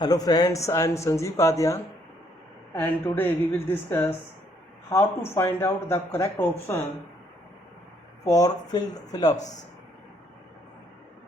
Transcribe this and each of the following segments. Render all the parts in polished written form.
Hello friends, I am Sanjeev Kadian and today we will discuss how to find out the correct option for fill-ups.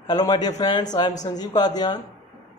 Hello my dear friends, I am Sanjeev Kadian.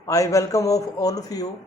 I welcome all of you.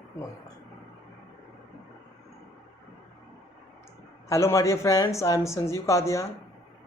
Hello my dear friends, I am Sanjeev Kadian.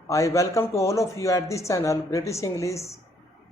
I welcome to all of you at this channel British English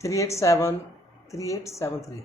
3873.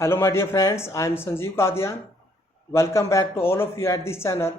Hello my dear friends, I am Sanjeev Kadian. Welcome back to all of you at this channel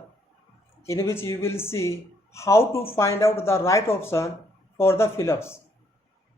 in which you will see how to find out the right option for the fill-ups.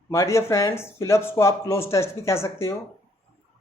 My dear friends, fill-ups को आप cloze test भी कह सकते हो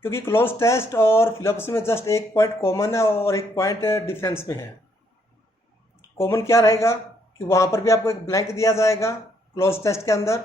क्योंकि cloze test और fill-ups में just एक पॉइंट कॉमन है और एक पॉइंट डिफरेंस में है। कॉमन क्या रहेगा कि वहाँ पर भी आपको एक ब्लैंक दिया जाएगा क्लोज टेस्ट के अंदर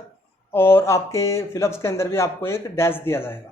और आपके फिलअप्स के अंदर भी आपको एक डैश दिया जाएगा।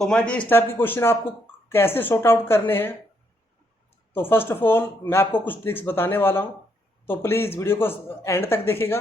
तो माय डियर, इस टाइप के क्वेश्चन आपको कैसे सॉर्ट आउट करने हैं, तो फर्स्ट ऑफ ऑल मैं आपको कुछ ट्रिक्स बताने वाला हूँ, तो प्लीज़ वीडियो को एंड तक देखिएगा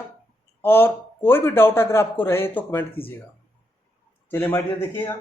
और कोई भी डाउट अगर आपको रहे तो कमेंट कीजिएगा। चलिए माय डियर देखिएगा,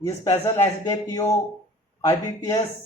ये special SBI PO IBPS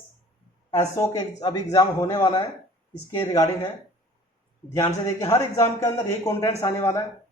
SO के अभी एग्ज़ाम होने वाला है, इसके रिगार्डिंग है। ध्यान से देखिए, हर एग्ज़ाम के अंदर यही कंटेंट्स आने वाला है।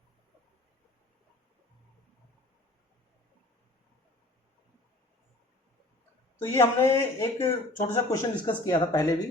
तो ये हमने एक छोटा सा क्वेश्चन डिस्कस किया था पहले भी,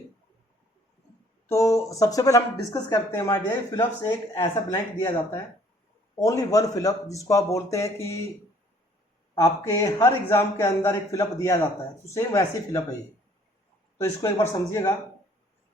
तो सबसे पहले हम डिस्कस करते हैं माय डियर। फिलअप्स एक ऐसा ब्लैंक दिया जाता है, ओनली वन फिलअप, जिसको आप बोलते हैं कि आपके हर एग्जाम के अंदर एक फिलअप दिया जाता है, तो सेम वैसे फिलअप है ये। तो इसको एक बार समझिएगा,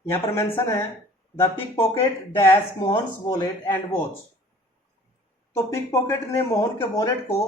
यहाँ पर मेंशन है the pick pocket dash Mohan's wallet and watch. तो पिक पॉकेट ने मोहन के वॉलेट को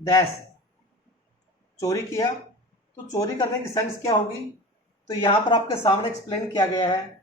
डैश चोरी किया, तो चोरी करने की सेंस क्या होगी, तो यहाँ पर आपके सामने एक्सप्लेन किया गया है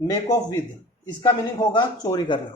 मेक ऑफ विद, इसका मीनिंग होगा चोरी करना।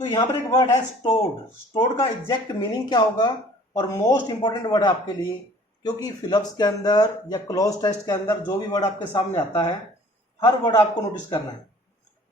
तो यहाँ पर एक वर्ड है स्टोर्ड, स्टोर्ड का एग्जैक्ट मीनिंग क्या होगा, और मोस्ट इंपॉर्टेंट वर्ड है आपके लिए, क्योंकि फिलअप्स के अंदर या क्लोज टेस्ट के अंदर जो भी वर्ड आपके सामने आता है, हर वर्ड आपको नोटिस करना है,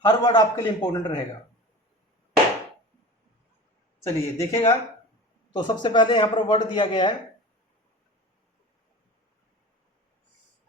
हर वर्ड आपके लिए इंपॉर्टेंट रहेगा। चलिए देखिएगा, तो सबसे पहले यहाँ पर वर्ड दिया गया है,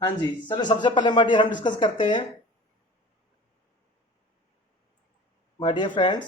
हाँ जी। चलो सबसे पहले माय डियर हम डिस्कस करते हैं। माय डियर फ्रेंड्स,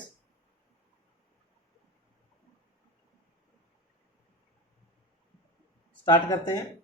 स्टार्ट करते हैं।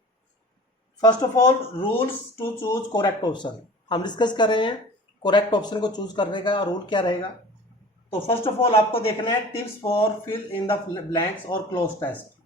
First of all, rules to choose correct option हम डिस्कस कर रहे हैं। करेक्ट ऑप्शन को चूज करने का रूल क्या रहेगा, तो फर्स्ट ऑफ ऑल आपको देखना है tips for fill in the blanks और क्लोज टेस्ट।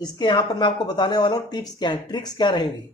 इसके यहाँ पर मैं आपको बताने वाला हूँ टिप्स क्या है, ट्रिक्स क्या रहेंगी।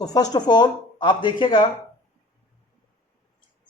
तो फर्स्ट ऑफ ऑल आप देखिएगा,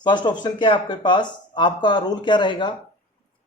फर्स्ट ऑप्शन क्या है आपके पास, आपका रूल क्या रहेगा,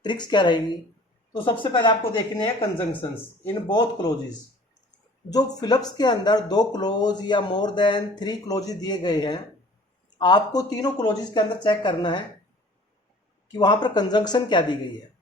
ट्रिक्स क्या रहेगी। तो सबसे पहले आपको देखने हैं कंजंक्शंस इन बोथ क्लोजेस। जो फिलअप्स के अंदर दो क्लोज या मोर देन 3 क्लोजेस दिए गए हैं, आपको तीनों क्लोजेस के अंदर चेक करना है कि वहां पर कंजंक्शन क्या दी गई है।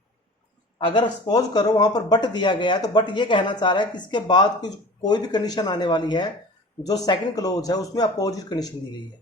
अगर सपोज करो वहां पर बट दिया गया है, तो बट ये कहना चाह रहा है कि इसके बाद कुछ कोई भी कंडीशन आने वाली है, जो सेकंड क्लोज है उसमें अपोजिट कंडीशन दी गई है,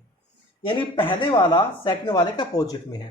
यानी पहले वाला सेकंड वाले के अपोजिट में है।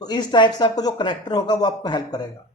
तो इस टाइप से आपको जो कनेक्टर होगा वो आपको हेल्प करेगा।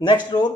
Next rule,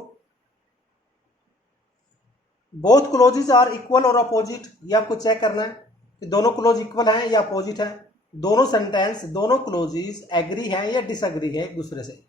both clauses are equal और अपोजिट, ये आपको चेक करना है कि दोनों क्लोज इक्वल हैं या अपोजिट हैं, दोनों सेंटेंस दोनों क्लोजेस एग्री हैं या डिसएग्री हैं एक दूसरे से।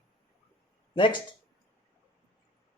नेक्स्ट,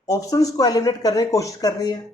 ऑप्शंस को एलिमिनेट करने की कोशिश करनी है।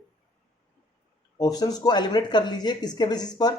ऑप्शंस को एलिमिनेट कर लीजिए, किसके बेसिस पर,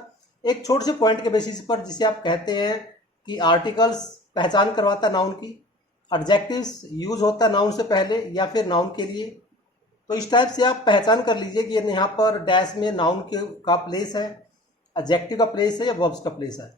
एक छोटे से पॉइंट के बेसिस पर, जिसे आप कहते हैं कि आर्टिकल्स पहचान करवाता है नाउन की, एडजेक्टिव्स यूज होता है नाउन से पहले या फिर नाउन के लिए। तो इस टाइप से आप पहचान कर लीजिए कि यहाँ पर डैश में नाउन का प्लेस है, एडजेक्टिव का प्लेस है या वर्ब्स का प्लेस है,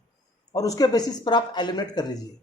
और उसके बेसिस पर आप एलिमिनेट कर लीजिए।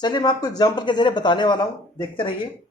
चलिए मैं आपको एग्जाम्पल के जरिए बताने वाला हूँ, देखते रहिए।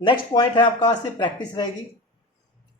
नेक्स्ट पॉइंट है आपका, सिर्फ प्रैक्टिस रहेगी।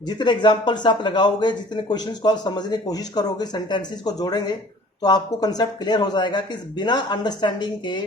जितने एग्जाम्पल्स आप लगाओगे, जितने क्वेश्चंस को आप समझने की कोशिश करोगे, सेंटेंसेस को जोड़ेंगे, तो आपको कंसेप्ट क्लियर हो जाएगा कि बिना अंडरस्टैंडिंग के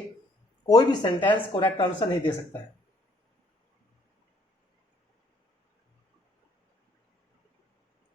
कोई भी सेंटेंस करेक्ट आंसर नहीं दे सकता है।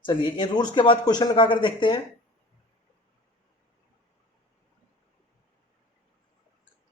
चलिए इन रूल्स के बाद क्वेश्चन लगाकर देखते हैं।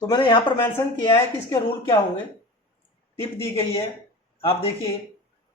तो मैंने यहाँ पर मेंशन किया है कि इसके रूल क्या होंगे। टिप दी गई है, आप देखिए,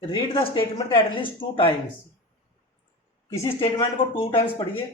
read the statement at least 2 times. किसी स्टेटमेंट को 2 टाइम्स पढ़िए।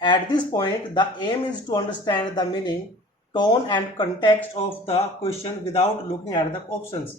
At this point the aim is to understand the meaning, tone and context of the question without looking at the options.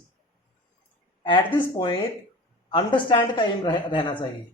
At this point understand का aim रहना चाहिए।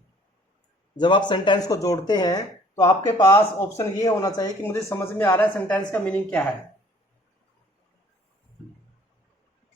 जब आप sentence को जोड़ते हैं तो आपके पास ऑप्शन ये होना चाहिए कि मुझे समझ में आ रहा है सेंटेंस का मीनिंग क्या है।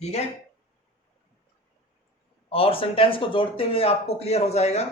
ठीक है, और सेंटेंस को जोड़ते हुए आपको क्लियर हो जाएगा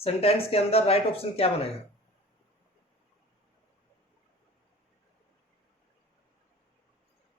सेंटेंस के अंदर राइट ऑप्शन क्या बनेगा।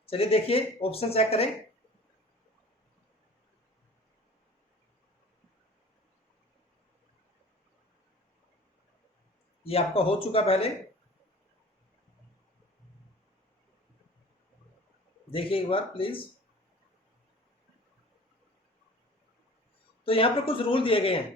चलिए देखिए, ऑप्शन चेक करें। ये आपका हो चुका पहले, देखिए एक बार प्लीज। तो यहां पर कुछ रूल दिए गए हैं।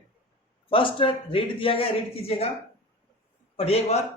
फर्स्ट रीड दिया गया, रीड कीजिएगा, पढ़िए एक बार।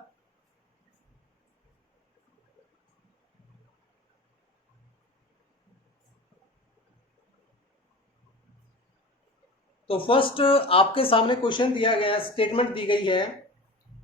तो फर्स्ट आपके सामने क्वेश्चन दिया गया, स्टेटमेंट दी गई है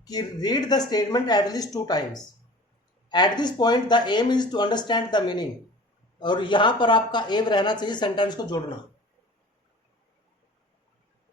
कि read the statement at least 2 times. At this point the aim is to understand the meaning, और यहां पर आपका एम रहना चाहिए सेंटेंस को जोड़ना।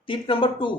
Tip number 2,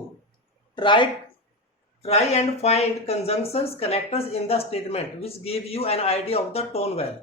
try and find conjunctions connectors in the statement which give you an idea of the tone well.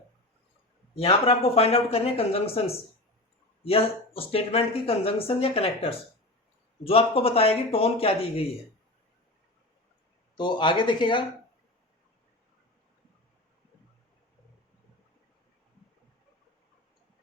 यहां पर आपको फाइंड आउट करने कंजंक्शंस या स्टेटमेंट की कंजंक्शन या कनेक्टर्स जो आपको बताएगी टोन क्या दी गई है। तो आगे देखिएगा,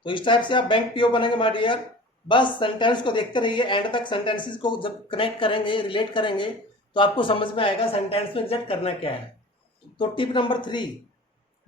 तो इस टाइप से आप बैंक पीओ बनेंगे माय डियर। बस सेंटेंस को देखते रहिए, एंड तक सेंटेंसेस को जब कनेक्ट करेंगे, रिलेट करेंगे, तो आपको समझ में आएगा सेंटेंस में एग्जैक्ट करना क्या है। तो tip number 3,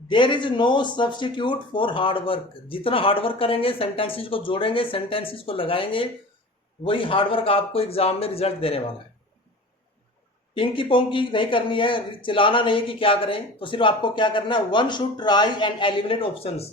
there is no substitute for hard work. जितना हार्ड वर्क करेंगे, सेंटेंसेस को जोड़ेंगे, सेंटेंसेस को लगाएंगे, वही हार्ड वर्क आपको एग्जाम में रिजल्ट देने वाला है। पिंकी पोंकी नहीं करनी है, चिल्लाना नहीं है कि क्या करें, तो सिर्फ आपको क्या करना है, one should try and eliminate options.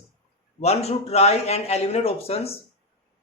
One should try and eliminate options.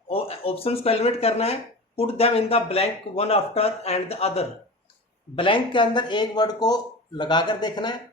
Options को एलिमिनेट करना है, put them in the blank one after and the other. Blank के अंदर एक वर्ड को लगाकर देखना है,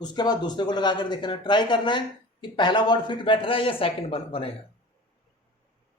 उसके बाद दूसरे को लगाकर देखना है। ट्राई करना है कि पहला वर्ड फिट बैठ रहा है या सेकंड बनेगा।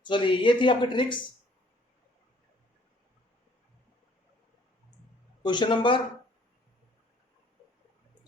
चलिए, ये थी आपकी ट्रिक्स। क्वेश्चन नंबर,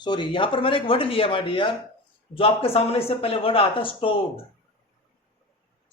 सॉरी, यहां पर मैंने एक वर्ड लिया माय डियर, जो आपके सामने इससे पहले वर्ड आता है स्टोर्ड।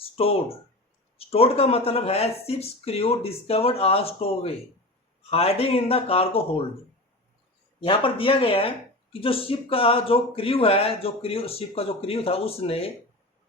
स्टोर्ड, स्टोर्ड का मतलब है ship's crew discovered a stowaway hiding in the cargo hold. यहां पर दिया गया है कि जो शिप का जो क्रू है, शिप का जो क्रू था, उसने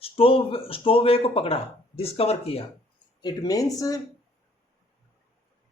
स्टोवे को पकड़ा, डिस्कवर किया। इट मीन्स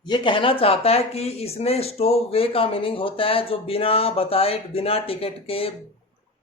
ये कहना चाहता है कि इसने स्टोवे का मीनिंग होता है जो बिना बताए, बिना टिकट के,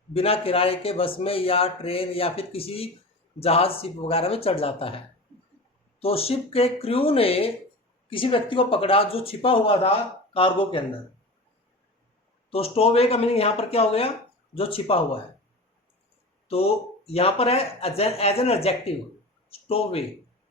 बिना किराए के बस में या ट्रेन या फिर किसी जहाज, शिप वगैरह में चढ़ जाता है। तो शिप के क्रू ने किसी व्यक्ति को पकड़ा जो छिपा हुआ था कार्गो के अंदर। तो स्टोवे का मीनिंग यहां पर क्या हो गया, जो छिपा हुआ है। तो यहां पर है as an adjective, stowaway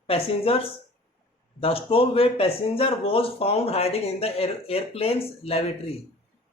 passengers. The stowaway passenger was found hiding in the airplane's lavatory.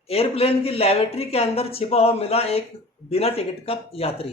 Airplane की लेवेटरी के अंदर छिपा हुआ मिला एक बिना टिकट का यात्री।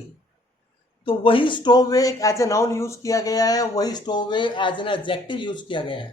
तो वही स्टोवे एक एज ए नाउन यूज किया गया है, वही स्टोवे एज एन एडजेक्टिव यूज किया गया है।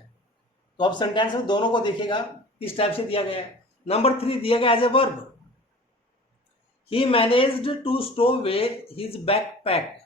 तो अब सेंटेंस में दोनों को देखिएगा किस टाइप से दिया गया है। नंबर 3 दिया गया as a verb, he managed to stow away his backpack.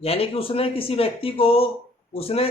यानी कि उसने किसी व्यक्ति को, उसने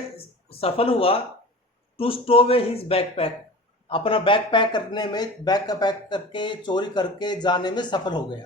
सफल हुआ टू स्टोवे हिज बैकपैक, अपना बैग पैक करने में, बैग का पैक करके चोरी करके जाने में सफल हो गया।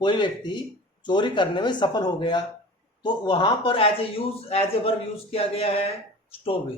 कोई व्यक्ति चोरी करने में सफल हो गया, तो वहां पर एज ए वर्ब यूज किया गया है स्टोवे।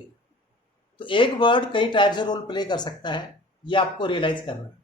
तो एक वर्ड कई टाइप से रोल प्ले कर सकता है, ये आपको रियलाइज करना है।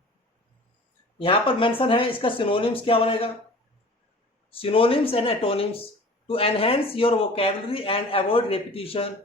यहां पर मेंशन है इसका सिनोनिम्स क्या बनेगा, synonyms and antonyms to enhance your vocabulary and avoid repetition.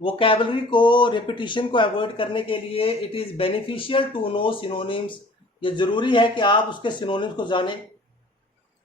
Vocabulary को, रेपिटेशन को अवॉइड करने के लिए it is beneficial to know synonyms. ये जरूरी है कि आप उसके सिनोनिम्स को जानें।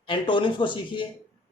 एंटोनिम्स को सीखिए।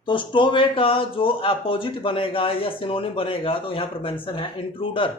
तो स्टोवे का जो अपोजिट बनेगा या सिनोनिम बनेगा तो यहाँ पर मेंशन है इंट्रूडर।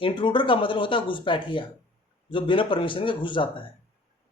इंट्रूडर का मतलब होता है घुसपैठिया, जो बिना परमिशन के घुस जाता है।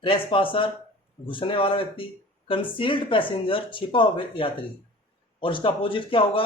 ट्रेसपासर, घुसने वाला व्यक्ति। कंसील्ड पैसेंजर, छिपा हुआ यात्री। और इसका अपोजिट क्या होगा?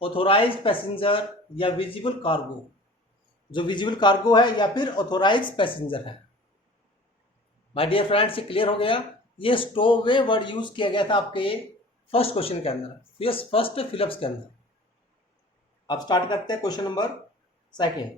ऑथोराइज्ड पैसेंजर या विजिबल कार्गो। जो विजिबल कार्गो है या फिर ऑथोराइज्ड पैसेंजर है। माय डियर फ्रेंड्स, ये क्लियर हो गया। ये स्टोवे वर्ड यूज किया गया था आपके फर्स्ट क्वेश्चन के अंदर, फर्स्ट फिलिप्स के अंदर। अब स्टार्ट करते हैं क्वेश्चन नंबर सेकेंड।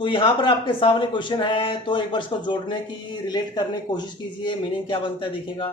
तो यहां पर आपके सामने क्वेश्चन है, तो एक बार इसको जोड़ने की, रिलेट करने की कोशिश कीजिए। मीनिंग क्या बनता है देखिएगा।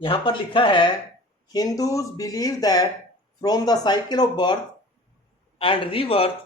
यहां पर लिखा है Hindus believe that from the cycle of birth and rebirth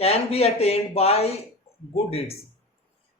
can be attend bye good deeds.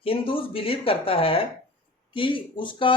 Hindus believe करता है कि उसका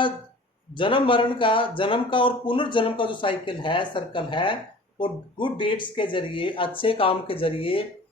जन्म का और पुनर्जन्म का जो साइकिल है, सर्कल है, वो गुड डीड्स के जरिए, अच्छे काम के जरिए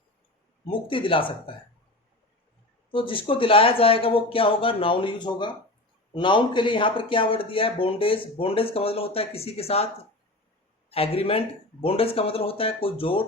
मुक्ति दिला सकता है। तो जिसको दिलाया जाएगा वो क्या होगा? नाउन यूज होगा। नाउन के लिए यहाँ पर क्या वर्ड दिया है? बॉन्डेज। बॉन्डेज का मतलब होता है किसी के साथ एग्रीमेंट। बॉन्डेज का मतलब होता है कोई जोड़।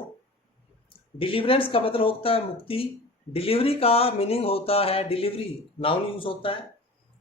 डिलीवरेंस का मतलब होता है मुक्ति। डिलीवरी का मीनिंग होता है डिलीवरी, नाउन यूज होता है।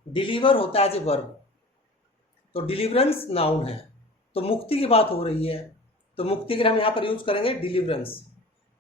डिलीवर होता है एज ए वर्ब। तो डिलीवरेंस नाउन है। तो मुक्ति की बात हो रही है, तो मुक्ति के लिए हम यहाँ पर यूज करेंगे डिलीवरेंस।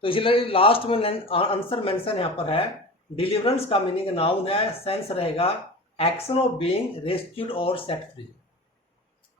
तो इसलिए लास्ट में आंसर मेंशन यहाँ पर है। डिलीवरेंस का मीनिंग नाउन है, सेंस रहेगा एक्शन ऑफ बीइंग रेस्क्यूड और सेट फ्री,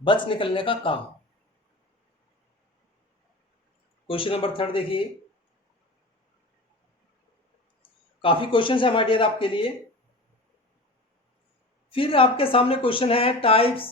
बच निकलने का काम। क्वेश्चन नंबर थर्ड देखिए। काफी क्वेश्चन है माय डियर आपके लिए। फिर आपके सामने क्वेश्चन है types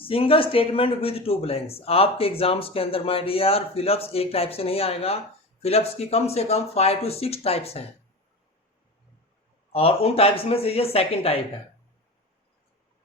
single statement with two blanks. आपके एग्जाम्स के अंदर माय डियर फिलिप्स एक टाइप से नहीं आएगा, फिलिप्स की कम से कम 5 to 6 टाइप्स हैं, और उन टाइप्स में से ये सेकंड टाइप है।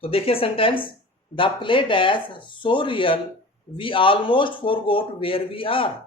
तो देखिए sentence, the play dash so real we almost forgot where we are.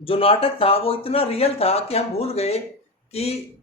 जो नाटक था वो इतना रियल था कि हम भूल गए कि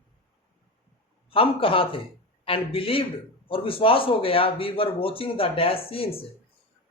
हम कहाँ थे। एंड बिलीव्ड, और विश्वास हो गया, we were watching the dash scenes,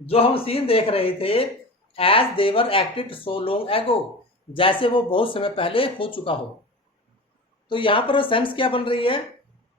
जो हम सीन देख रहे थे, as they were acted so long ago, जैसे वो बहुत समय पहले हो चुका हो। तो यहां पर सेंस क्या बन रही है?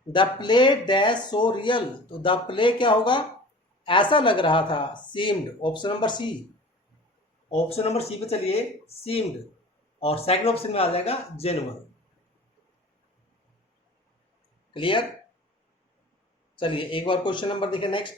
The play dash so real. तो द प्ले क्या होगा? ऐसा लग रहा था, seemed. Option number C, option number C पे चलिए, सीम्ड। और सेकंड ऑप्शन में आ जाएगा जेन्युइन। क्लियर? चलिए एक बार क्वेश्चन नंबर देखिए नेक्स्ट।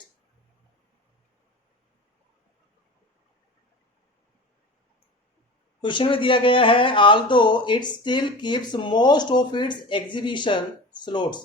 क्वेश्चन में दिया गया है, although it still keeps most of its exhibition slots.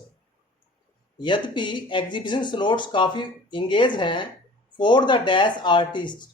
यद्यपि एग्जीबिशन स्लॉट्स काफी इंगेज हैं फॉर द डैश आर्टिस्ट,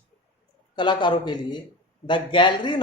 कलाकारों के लिए। The gallery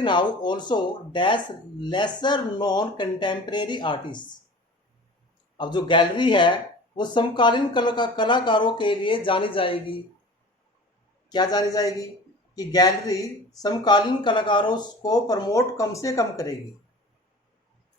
now also dash lesser known contemporary artist. अब जो गैलरी है वो समकालीन कलाकारों के लिए जानी जाएगी। क्या जानी जाएगी? कि गैलरी समकालीन कलाकारों को प्रमोट कम से कम करेगी।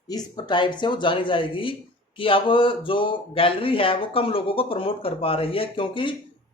इस टाइप से वो जानी जाएगी कि अब जो गैलरी है वो कम लोगों को प्रमोट कर पा रही है, क्योंकि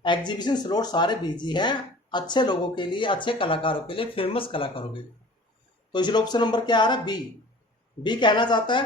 एग्जीबिशन स्लॉट सारे बिजी हैं अच्छे लोगों के लिए, अच्छे कलाकारों के लिए, फेमस कलाकारों के लिए। तो इसलिए ऑप्शन नंबर क्या आ रहा है? बी। बी कहना चाहता है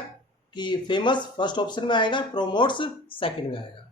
कि फेमस फर्स्ट ऑप्शन में आएगा, प्रोमोट्स सेकंड में आएगा।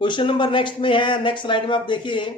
क्वेश्चन नंबर नेक्स्ट में है, नेक्स्ट स्लाइड में आप देखिए,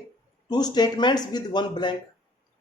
two statements with one blank.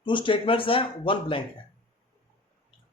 Two statements है, वन ब्लैंक है,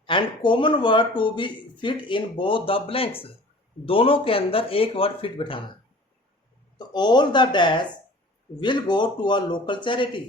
and common word to be fit in both the blanks. दोनों के अंदर एक वर्ड फिट बिठाना है। तो all the dash will go to a local charity.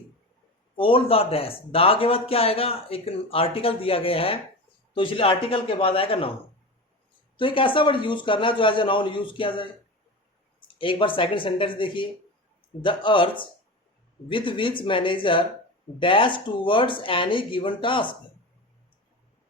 All the dash, the के बाद क्या आएगा? एक आर्टिकल दिया गया है, तो इसलिए आर्टिकल के बाद आएगा नाउन। तो एक ऐसा वर्ड यूज करना है जो एज ए नाउन यूज किया जाए। एक बार सेकंड सेंटेंस देखिए, the urge with which manager dash towards any given task.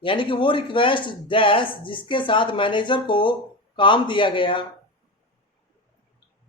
यानी कि वो रिक्वेस्ट डैश जिसके साथ मैनेजर को काम दिया गया,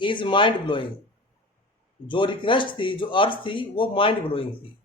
इज माइंड ब्लोइंग। जो रिक्वेस्ट थी, जो अर्ज थी, वो माइंड ब्लोइंग थी।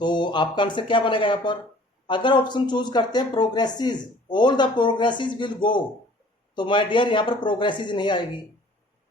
तो आपका आंसर क्या बनेगा यहाँ पर? अगर ऑप्शन चूज करते हैं progressive, all the progressive will go, तो माय डियर यहाँ पर प्रोग्रेसिव नहीं आएगी,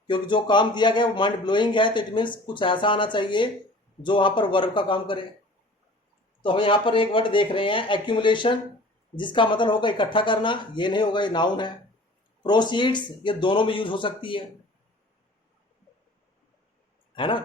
क्योंकि जो काम दिया गया वो माइंड ब्लोइंग है, तो इट मीन्स कुछ ऐसा आना चाहिए जो वहां पर वर्ब का काम करे। तो हम यहाँ पर एक वर्ड देख रहे हैं एक्यूमुलेशन, जिसका मतलब होगा इकट्ठा करना, ये नहीं होगा, ये नाउन है। प्रोसीड्स, ये दोनों में यूज हो सकती है ना।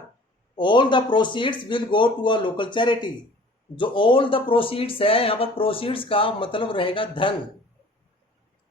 All the proceeds will go to a local charity, जो ऑल द प्रोसीड्स है, यहाँ पर प्रोसीड्स का मतलब रहेगा धन।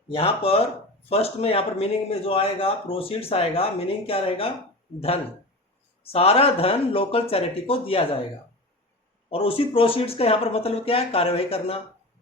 यहाँ पर फर्स्ट में, यहाँ पर मीनिंग में जो आएगा प्रोसीड्स आएगा, मीनिंग क्या रहेगा? धन। सारा धन लोकल चैरिटी को दिया जाएगा, और उसी प्रोसीड्स का यहाँ पर मतलब क्या है? कार्यवाही करना।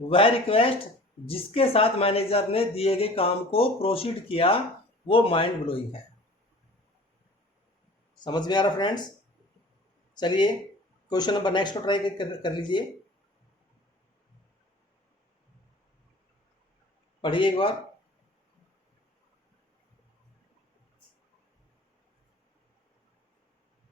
वह रिक्वेस्ट जिसके साथ मैनेजर ने दिए गए काम को प्रोसीड किया, वो माइंड ब्लोइंग है। समझ में आ रहा फ्रेंड्स? चलिए क्वेश्चन नंबर नेक्स्ट को ट्राई कर लीजिए, पढ़िए एक बार।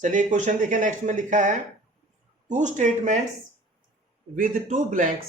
चलिए क्वेश्चन देखिए, नेक्स्ट में लिखा है two statements with two blanks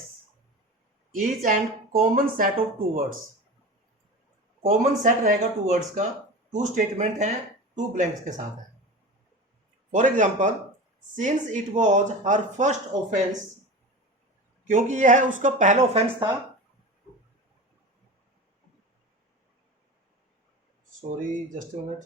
each and common set of two words. Common set रहेगा टू वर्ड्स का, टू स्टेटमेंट है, टू ब्लैंक्स के साथ है। For example, since it was her first offence, क्योंकि यह है उसका पहला ऑफेंस था। Sorry just a minute,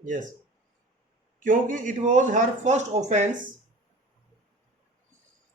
yes, क्योंकि it was her first offence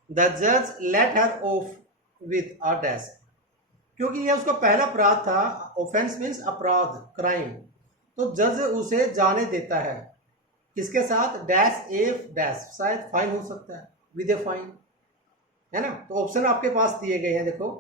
the जज let her off with a dash, क्योंकि यह उसका पहला अपराध था। ऑफेंस मीन्स अपराध, क्राइम, तो जज उसे जाने देता है, किसके साथ? डैश एफ डैश, शायद फाइन हो सकता है, विद ए फाइन, है ना। तो ऑप्शन आपके पास दिए गए हैं देखो,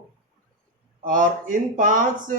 और इन 5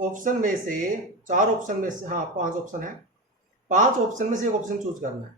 ऑप्शन में से, 4 ऑप्शन में से, हाँ 5 ऑप्शन है, 5 ऑप्शन में से एक ऑप्शन चूज करना है।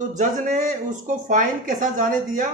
तो जज ने उसको फाइन के साथ जाने दिया,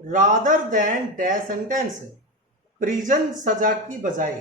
rather than dash sentence, prison सजा की बजाय,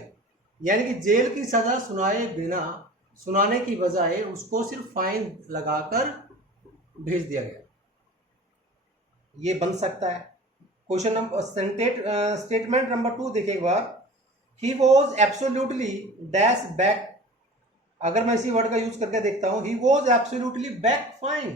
यानी कि जेल की सजा सुनाने की बजाय उसको सिर्फ फाइन लगाकर भेज दिया गया। ये बन सकता है। क्वेश्चन नंबर स्टेटमेंट नंबर 2 देखिए एक बार, he was absolutely dash back, अगर मैं इसी वर्ड का यूज करके देखता हूं, he was absolutely back fine,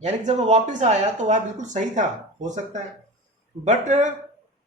यानी कि जब वो वापिस आया तो वह बिल्कुल सही था, हो सकता है। But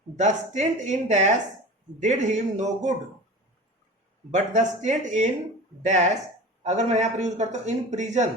the stent in dash did him no good, but the stent in dash, अगर मैं यहां पर यूज करता हूं इन प्रिजन,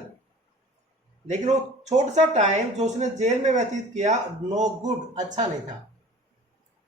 लेकिन वो छोटा सा टाइम जो उसने जेल में व्यतीत किया, नो गुड, अच्छा नहीं था।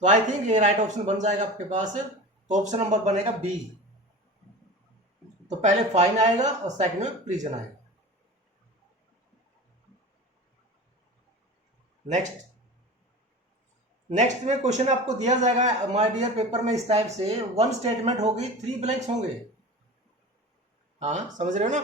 तो आई थिंक ये राइट ऑप्शन बन जाएगा आपके पास, तो ऑप्शन नंबर बनेगा बी। तो पहले फाइन आएगा और सेकंड में प्रिजन आएगा। नेक्स्ट में क्वेश्चन आपको दिया जाएगा माय डियर पेपर में इस टाइप से, 1 स्टेटमेंट होगी, 3 ब्लैंक्स होंगे। हाँ समझ रहे हो ना,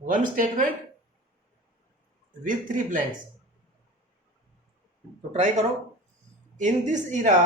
1 स्टेटमेंट विथ 3 ब्लैंक्स। तो ट्राई करो। In this era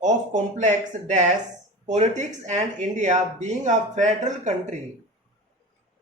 of complex dash politics and India being a federal country,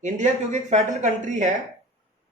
India क्योंकि एक फेडरल कंट्री है,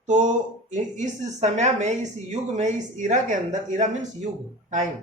तो इस समय में, इस युग में, इस इरा के अंदर, इरा मीन्स युग, टाइम,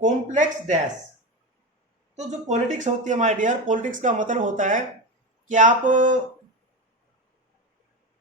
कॉम्प्लेक्स डैश, तो जो पॉलिटिक्स होती है माय डियर, पॉलिटिक्स का मतलब होता है कि आप,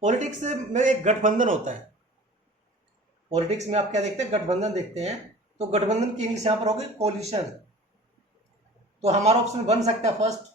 पॉलिटिक्स में एक गठबंधन होता है। पॉलिटिक्स में आप क्या देखते हैं? गठबंधन देखते हैं। तो गठबंधन की इंग्लिश यहां पर होगी कोलिशन। तो हमारा ऑप्शन बन सकता है फर्स्ट,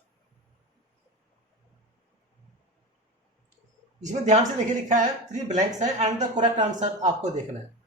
इसमें ध्यान से देखिए लिखा है 3 ब्लैंक्स है एंड द करेक्ट आंसर आपको देखना है।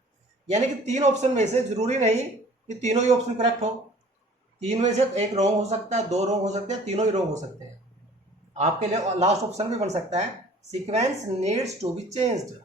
यानी कि 3 ऑप्शन में से जरूरी नहीं कि तीनों ही ऑप्शन करेक्ट हो, 3 में से एक रॉन्ग हो सकता है, 2 रॉन्ग हो सकते हैं, तीनों ही रॉन्ग हो सकते हैं। आपके लिए लास्ट ऑप्शन भी बन सकता है sequence needs to be changed.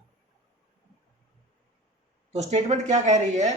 तो स्टेटमेंट क्या कह रही है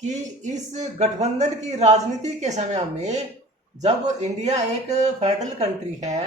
कि इस गठबंधन की राजनीति के समय में जब इंडिया एक फेडरल कंट्री है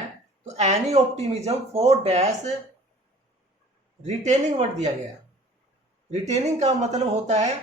तो any optimism for dash retaining word दिया गया। रिटेनिंग का मतलब होता है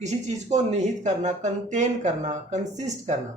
किसी चीज को निहित करना, कंटेन करना, कंसिस्ट करना।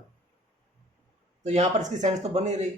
तो यहां पर इसकी सेंस तो बन ही रही।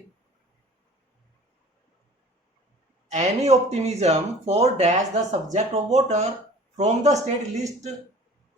Any optimism for dash the subject of voter from the state list.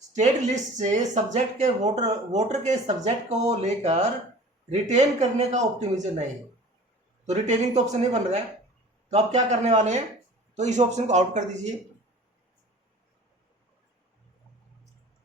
State list से सब्जेक्ट के वोटर के सब्जेक्ट को लेकर रिटेन करने का ऑप्टिमिज्म नहीं। तो रिटेनिंग तो ऑप्शन नहीं बन रहा है, तो आप क्या करने वाले हैं, तो इस ऑप्शन को आउट कर दीजिए।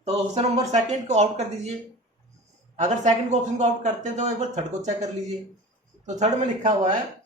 तो ऑप्शन नंबर सेकंड को आउट कर दीजिए। अगर सेकंड को ऑप्शन को आउट करते हैं तो एक बार थर्ड को चेक कर लीजिए। तो थर्ड में लिखा हुआ है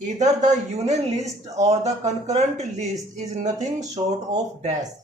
इधर द यूनियन लिस्ट और the concurrent list is nothing short of dash.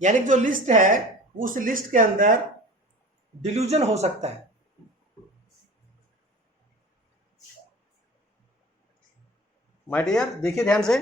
यानी जो लिस्ट है उस लिस्ट के अंदर डिल्यूजन हो सकता है। माय डियर देखिए ध्यान से,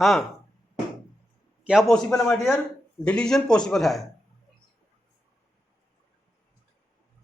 हाँ क्या पॉसिबल है माय डियर, डिलीजन पॉसिबल है।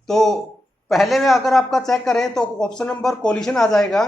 तो पहले में अगर आपका चेक करें तो ऑप्शन नंबर कोलिशन आ जाएगा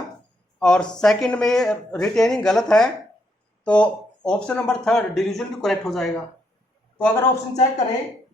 और सेकंड में रिटेनिंग गलत है तो ऑप्शन नंबर थर्ड डिल्यूजन भी करेक्ट हो जाएगा। तो अगर ऑप्शन चेक करें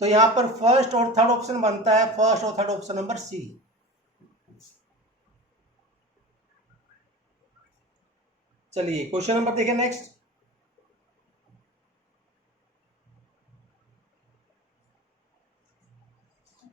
तो यहां पर फर्स्ट और थर्ड ऑप्शन बनता है, फर्स्ट और थर्ड ऑप्शन नंबर सी। चलिए क्वेश्चन नंबर देखिए नेक्स्ट।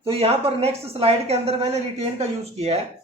तो यहां पर नेक्स्ट स्लाइड के अंदर मैंने रिटेन का यूज किया है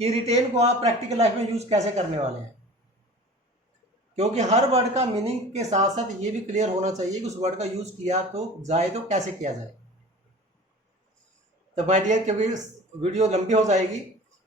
कि रिटेन को आप प्रैक्टिकल लाइफ में यूज कैसे करने वाले हैं, क्योंकि हर वर्ड का मीनिंग के साथ साथ ये भी क्लियर होना चाहिए कि उस वर्ड का यूज किया तो जाए तो कैसे किया जाए। तो माय डियर क्योंकि वीडियो लंबी हो जाएगी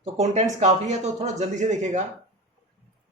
तो कंटेंट्स काफी है तो थोड़ा जल्दी से देखिएगा।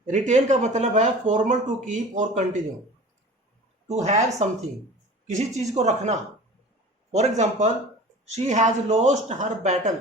रिटेन का मतलब है formal to keep or continue, to have something, किसी चीज को रखना। For example she has lost her battle,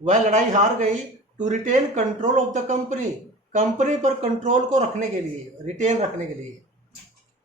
वह लड़ाई हार गई। To retain control of the company, company पर कंट्रोल को रखने के लिए, रिटेन रखने के लिए।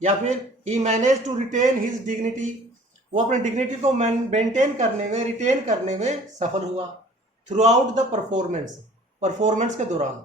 या फिर he manage to retain his dignity, वो अपने डिग्निटी को मेंटेन करने में, रिटेन करने में सफल हुआ। Through out the performance, performance के दौरान।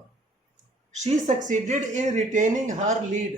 She succeeded in retaining her lead,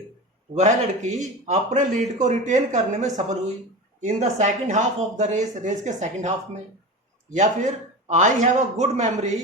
वह लड़की अपने लीड को रिटेन करने में सफल हुई। In the second half of the race, race के सेकेंड हाफ में। या फिर I have a good memory,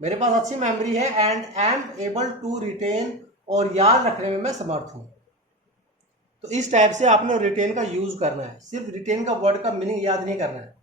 मेरे पास अच्छी मेमोरी है। And am able to retain, और याद रखने में मैं समर्थ हूं। तो इस टाइप से आपने रिटेन का यूज करना है, सिर्फ रिटेन का वर्ड का मीनिंग याद नहीं करना है।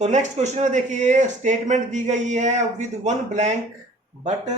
तो नेक्स्ट क्वेश्चन में देखिए स्टेटमेंट दी गई है with 1 blank but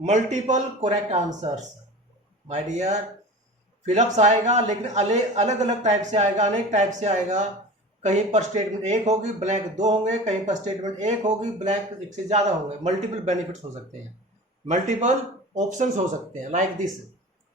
multiple correct answers. My dear fill ups आएगा लेकिन अलग अलग टाइप से आएगा, अनेक टाइप से आएगा। कहीं पर स्टेटमेंट 1 होगी, ब्लैंक 2 होंगे, कहीं पर स्टेटमेंट 1 होगी, ब्लैंक 1 से ज्यादा होंगे। मल्टीपल बेनिफिट्स हो सकते हैं, मल्टीपल ऑप्शंस हो सकते हैं लाइक दिस।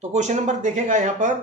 तो क्वेश्चन नंबर देखेगा यहां पर,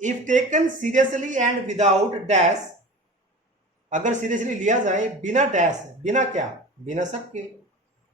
if taken seriously and without dash, अगर सीरियसली लिया जाए बिना डैश, बिना क्या, बिना शक के।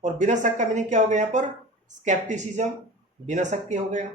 और बिना शक का मीनिंग क्या हो गया यहाँ पर, स्केप्टिसिज्म, बिना शक के हो गया,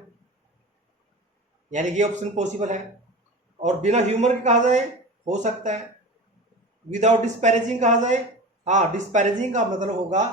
यानी ये ऑप्शन पॉसिबल है। और बिना ह्यूमर के कहा जाए, हो सकता है। विदाउट डिस्पैरेजिंग कहा जाए, हाँ डिस्पैरेजिंग का मतलब होगा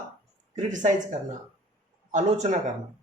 क्रिटिसाइज करना, आलोचना करना।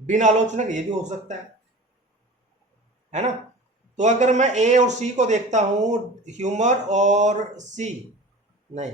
बिना आलोचना के ये भी हो सकता है ना। तो अगर मैं ए और सी को देखता हूं, ह्यूमर और सी नहीं,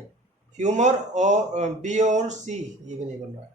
ह्यूमर और बी और सी, ये भी नहीं बन रहा है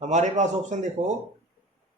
हमारे पास ऑप्शन। देखो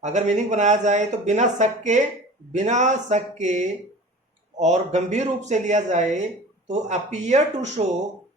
अगर मीनिंग बनाया जाए तो बिना शक के, बिना शक के और गंभीर रूप से लिया जाए तो अपीयर टू शो,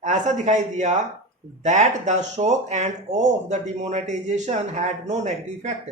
ऐसा दिखाई दिया that the shock and of the demonetisation had no negative effect,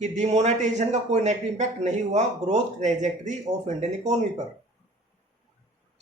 कि डिमोनेटाइजेशन का कोई नेगेटिव इम्पैक्ट नहीं हुआ growth trajectory of Indian economy पर।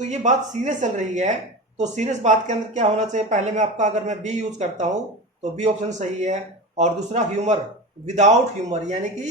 तो ये बात सीरियस चल रही है। तो सीरियस बात के अंदर क्या होना चाहिए, पहले में आपका अगर मैं बी यूज करता हूं तो बी ऑप्शन सही है। और दूसरा ह्यूमर, विदाउट ह्यूमर, यानी कि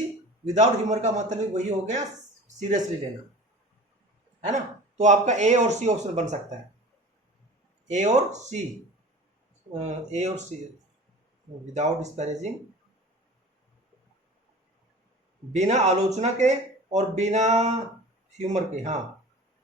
विदाउट ह्यूमर का मतलब वही हो गया सीरियसली लेना, है ना। तो आपका ए और सी ऑप्शन बन सकता है, ए और सी, ए और सी, विदाउट डिस्पैरेजिंग, बिना आलोचना के और बिना ह्यूमर के। हाँ,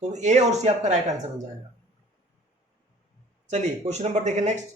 तो ए और सी आपका राइट आंसर बन जाएगा। चलिए क्वेश्चन नंबर देखें नेक्स्ट।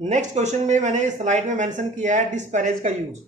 नेक्स्ट क्वेश्चन में मैंने स्लाइड में मेंशन किया है डिस्पैरेज का यूज।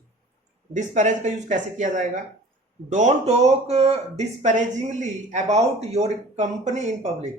डिस्पैरेज का यूज कैसे किया जाएगा, don't talk disparagingly about your company in public,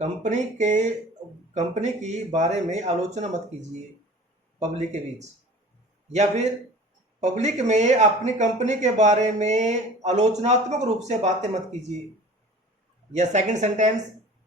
company की बारे में आलोचना मत कीजिए पब्लिक के बीच, या फिर पब्लिक में अपनी कंपनी के बारे में आलोचनात्मक रूप से बातें मत कीजिए। या second sentence,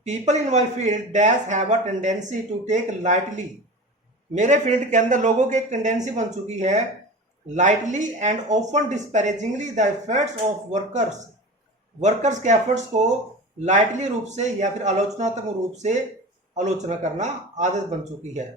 people in my field dash have a tendency to take lightly, मेरे फील्ड के अंदर लोगों की एक टेंडेंसी बन चुकी है lightly and often disparagingly the efforts of workers के एफर्ट्स को लाइटली रूप से या फिर आलोचनात्मक रूप से आलोचना करना आदत बन चुकी है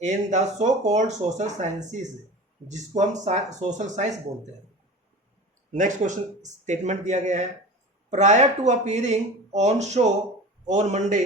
in the so called social sciences, जिसको हम सोशल साइंस बोलते हैं। नेक्स्ट क्वेश्चन स्टेटमेंट दिया गया है, prior to appearing on show on Monday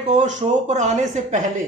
को शो पर आने से पहले,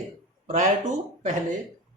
प्रायर टू पहले,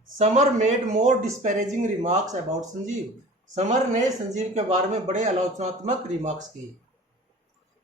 Samar made more disparaging remarks about Sanjeev, Samar ने संजीव के बारे में बड़े आलोचनात्मक रिमार्क्स किए।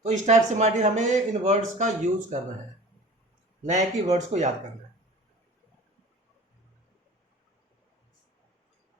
तो इस टाइप से माय डियर हमें इन वर्ड्स का यूज करना है, नए की वर्ड्स को याद करना है,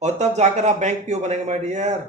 और तब जाकर आप बैंक पीओ बनेंगे माय डियर।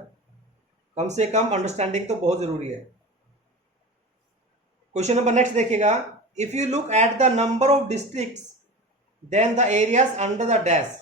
कम से कम अंडरस्टैंडिंग तो बहुत जरूरी है। क्वेश्चन नंबर नेक्स्ट देखिएगा, if you look at the number of districts then the areas under the dash,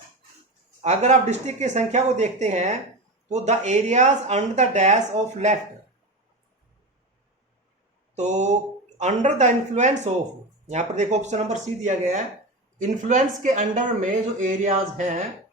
अगर आप डिस्ट्रिक्ट की संख्या को देखते हैं तो the areas under the dash of left, तो अंडर द इन्फ्लुएंस ऑफ, यहां पर देखो ऑप्शन नंबर सी दिया गया है, इन्फ्लुएंस के अंडर में जो एरियाज हैं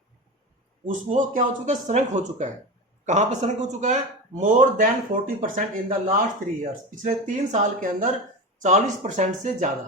उसको क्या हो चुका है, श्रंक हो चुका है। कहां पर श्रंक हो चुका है, more than 40% in the last 3 years, पिछले 3 साल के अंदर 40% से ज्यादा,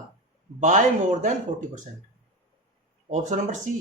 by more than 40%, option number C.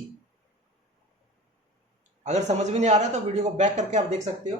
अगर समझ में नहीं आ रहा तो वीडियो को बैक करके आप देख सकते हो।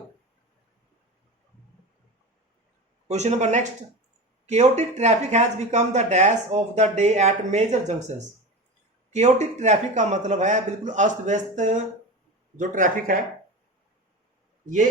Question number next, chaotic traffic has become the dash of the day at major junctions, chaotic traffic का मतलब है बिल्कुल अस्त व्यस्त जो ट्रैफिक है, ये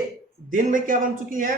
दिन में क्या बन चुकी है,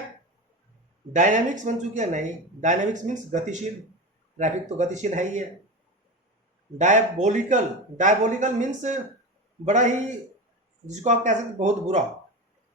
डायनामिक्स बन चुकी है। नहीं, डायनामिक्स मीन्स गतिशील, ट्रैफिक तो गतिशील है ही है। डायबोलिकल मीन्स बड़ा ही, जिसको आप कह सकते बहुत बुरा।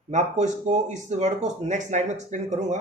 मैं आपको इस वर्ड को नेक्स्ट स्लाइड में एक्सप्लेन करूंगा।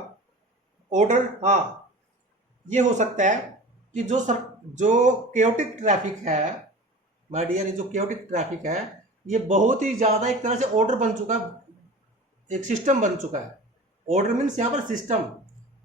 ऑर्डर, हाँ, ये हो सकता है कि जो केओटिक ट्रैफिक है माय डियर, जो केओटिक ट्रैफिक है ये बहुत ही ज्यादा एक तरह से ऑर्डर बन चुका है, एक सिस्टम बन चुका है। ऑर्डर मीन्स यहाँ पर सिस्टम,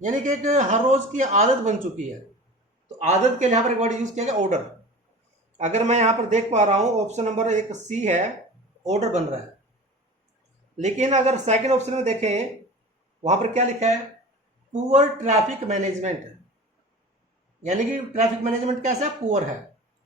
यानी कि एक हर रोज की आदत बन चुकी है। तो आदत के लिए यहाँ पर एक वर्ड यूज किया गया ऑर्डर। अगर मैं यहाँ पर देख पा रहा हूँ ऑप्शन नंबर 1 सी है, ऑर्डर बन रहा है। लेकिन अगर सेकंड ऑप्शन में देखें वहां पर क्या लिखा है, पुअर ट्रैफिक मैनेजमेंट, यानी कि ट्रैफिक मैनेजमेंट कैसा है, पुअर है,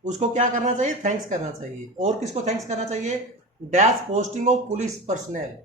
उसको क्या करना चाहिए, थैंक्स करना चाहिए। और किसको थैंक्स करना चाहिए, dash posting of police personal,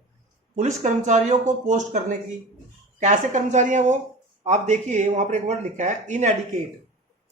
police कर्मचारियों को पोस्ट करने की। कैसे कर्मचारी हैं वो, आप देखिए वहां पर एक वर्ड लिखा है इनएडिकेट।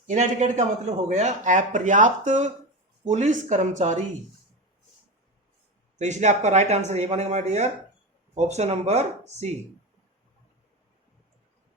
इनएडिकेट का मतलब हो गया अपर्याप्त पुलिस कर्मचारी। तो इसलिए आपका राइट आंसर ये बनेगा my dear, option number C.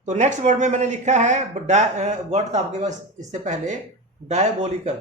तो नेक्स्ट वर्ड में मैंने लिखा है, वर्ड था आपके पास इससे पहले, डायबोलिकल।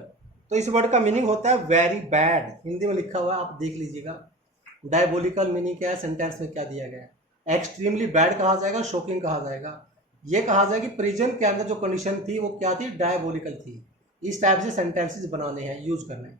तो इस वर्ड का मीनिंग होता है वेरी बैड, हिंदी में लिखा हुआ है, आप देख लीजिएगा। डायबोलिकल मीनिंग क्या है, सेंटेंस में क्या दिया गया है, एक्सट्रीमली बैड कहा जाएगा, शॉकिंग कहा जाएगा। ये कहा जाएगा कि प्रिजन के अंदर जो कंडीशन थी वो क्या थी, डायबोलिकल थी। इस टाइप से सेंटेंसेस बनाने हैं, यूज करने हैं।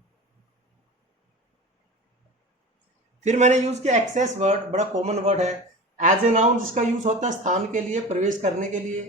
फिर मैंने यूज किया एक्सेस वर्ड, बड़ा कॉमन वर्ड है, एज ए नाउन, जिसका यूज होता है स्थान के लिए, प्रवेश करने के लिए,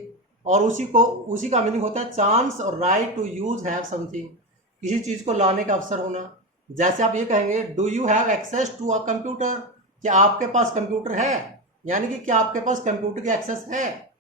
और उसी का मीनिंग होता है chance or right to use have something, किसी चीज को लाने का अवसर होना। जैसे आप ये कहेंगे, do you have access to a computer, क्या आपके पास कंप्यूटर है, यानी कि क्या आपके पास कंप्यूटर की एक्सेस है,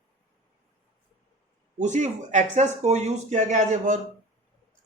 उसी एक्सेस को यूज किया गया as a verb.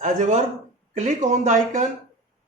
As a verb, click on the icon,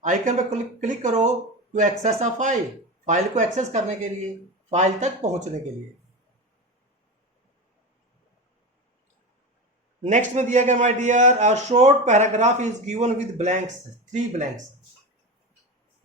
icon पे क्लिक करो to access a file, file को एक्सेस करने के लिए, फाइल तक पहुंचने के लिए। नेक्स्ट में दिया गया my dear, a short paragraph is given with blanks, 3 blanks.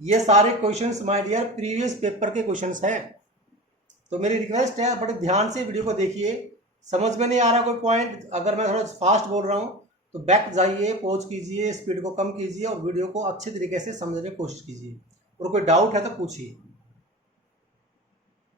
ये सारे questions my dear previous paper के क्वेश्चंस हैं। तो मेरी रिक्वेस्ट है बड़े ध्यान से वीडियो को देखिए। समझ में नहीं आ रहा कोई पॉइंट, अगर मैं थोड़ा फास्ट बोल रहा हूँ तो बैक जाइए, पॉज कीजिए, स्पीड को कम कीजिए और वीडियो को अच्छे तरीके से समझने की कोशिश कीजिए, और कोई डाउट है तो पूछिए।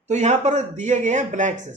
तो यहाँ पर दिए गए हैं ब्लैंक्स,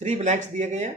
3 ब्लैंक्स दिए गए हैं,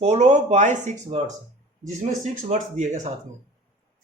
फॉलो बाय 6 वर्ड्स, जिसमें 6 वर्ड्स दिए गए साथ में।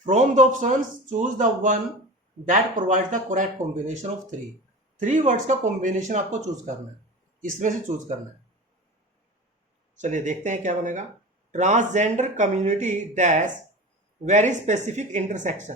From the options choose the one that provides the correct combination of 3 words का कॉम्बिनेशन आपको चूज करना है, इसमें से चूज करना है। चलिए देखते हैं क्या बनेगा। Transgender community dash very specific intersection.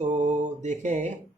तो देखें,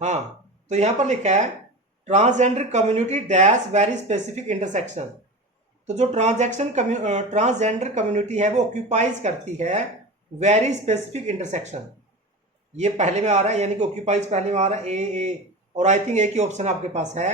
हाँ, तो यहां पर लिखा है transgender community dash very specific intersection. तो जो ट्रांसजेंडर कम्युनिटी है वो ऑक्यूपाइज करती है वेरी स्पेसिफिक इंटरसेक्शन। ये पहले में आ रहा है, यानी कि ऑक्यूपाइज पहले में आ रहा है, ए, और आई थिंक ए की ऑप्शन आपके पास है,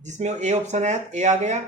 जिसमें ए ऑप्शन है, ए आ गया।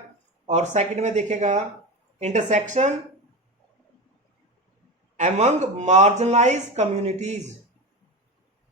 और सेकंड में देखेगा इंटरसेक्शन एमंग मार्जिनलाइज कम्युनिटीज,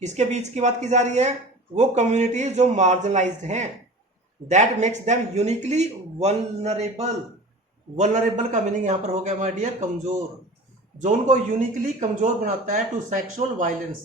किसके बीच की बात की जा रही है, वो कम्युनिटीज जो मार्जिनलाइज्ड हैं, that makes them uniquely vulnerable. Vulnerable का मीनिंग यहां पर हो गया माय डियर कमजोर, जो उनको यूनिकली कमजोर बनाता है to sexual violence,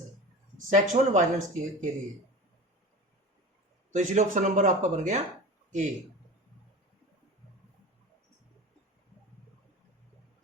sexual violence के लिए। तो इसलिए ऑप्शन नंबर आपका बन गया ए।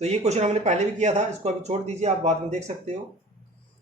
तो ये क्वेश्चन हमने पहले भी किया था, इसको अभी छोड़ दीजिए, आप बाद में देख सकते हो।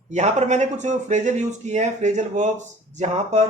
यहां पर मैंने कुछ फ्रेजल यूज किए हैं, फ्रेजल वर्ब्स, जहां पर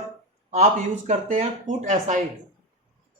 आप यूज करते हैं पुट असाइड।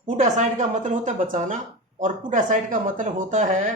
पुट असाइड का मतलब होता है बचाना, और पुट असाइड का मतलब होता है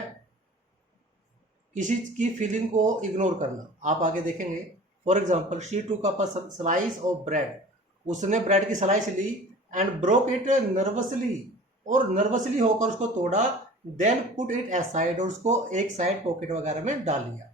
किसी की फीलिंग को इग्नोर करना। आप आगे देखेंगे, for example she took up a slice of bread, उसने ब्रेड की स्लाइस ली एंड ब्रोक इट नर्वसली, और नर्वसली होकर उसको तोड़ा, देन पुट इट असाइड, और उसको एक साइड पॉकेट वगैरह में डाल लिया,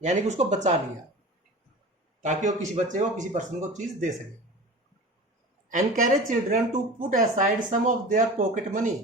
यानी कि उसको बचा लिया ताकि वो किसी बच्चे को, किसी पर्सन को चीज दे सके। Encourage children to put aside some of their pocket money,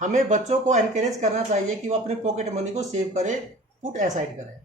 हमें बच्चों को एनकरेज करना चाहिए कि वो अपने पॉकेट मनी को सेव करे, पुट असाइड करें।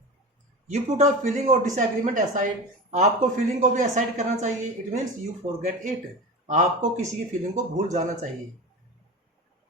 You put a feeling or disagreement aside, आपको फीलिंग को भी असाइड करना चाहिए, it means you forget it, आपको किसी की फीलिंग को भूल जाना चाहिए।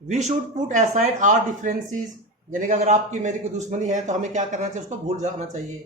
We should put aside our differences, यानी कि अगर आपकी मेरी कोई दुश्मनी है तो हमें क्या करना चाहिए, उसको भूल जाना चाहिए।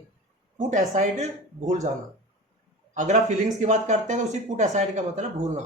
पुट असाइड भूल जाना, अगर आप फीलिंग्स की बात करते हैं तो उसी पुट असाइड का मतलब भूलना।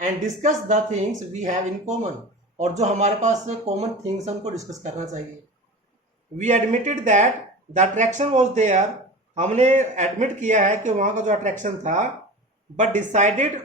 And discuss the things we have in common, और जो हमारे पास कॉमन थिंग्स हमको डिस्कस करना चाहिए। We admitted that the attraction was there, हमने एडमिट किया है कि वहां का जो अट्रैक्शन था, but decided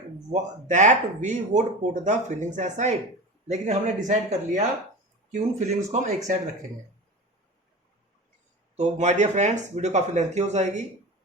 that we would put the feelings aside, लेकिन हमने डिसाइड कर लिया कि उन फीलिंग्स को हम एक साइड रखेंगे। तो माय डियर फ्रेंड्स, वीडियो काफी लेंथी हो जाएगी,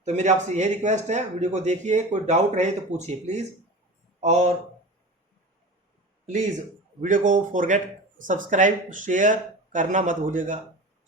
तो मेरी आपसे यही रिक्वेस्ट है, वीडियो को देखिए, कोई डाउट रहे तो पूछिए प्लीज, और प्लीज वीडियो को फॉरगेट सब्सक्राइब शेयर करना मत भूलिएगा।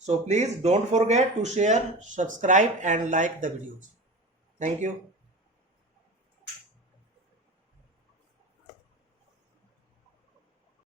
So please don't forget to share, subscribe and like the videos. Thank you.